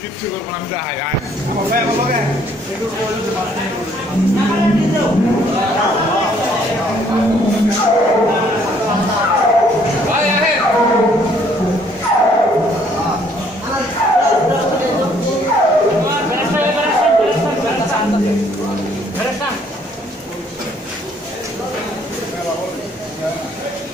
কিচ্ছু করবো না, আমি দেখাই আমাকে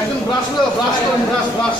একদম ব্রাশ লো, ব্রাশ করুন, ব্রাশ ব্রাশ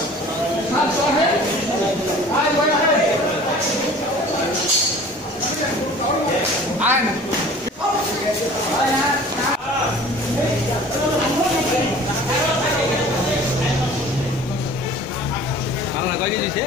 বাংলা কয় কেজি দিছে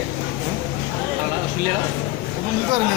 বাংলা অস্ট্রেলিয়া বন্ধু করেন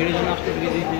এর জন্য আসতে কেজি দিছে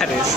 Ares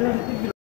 lagi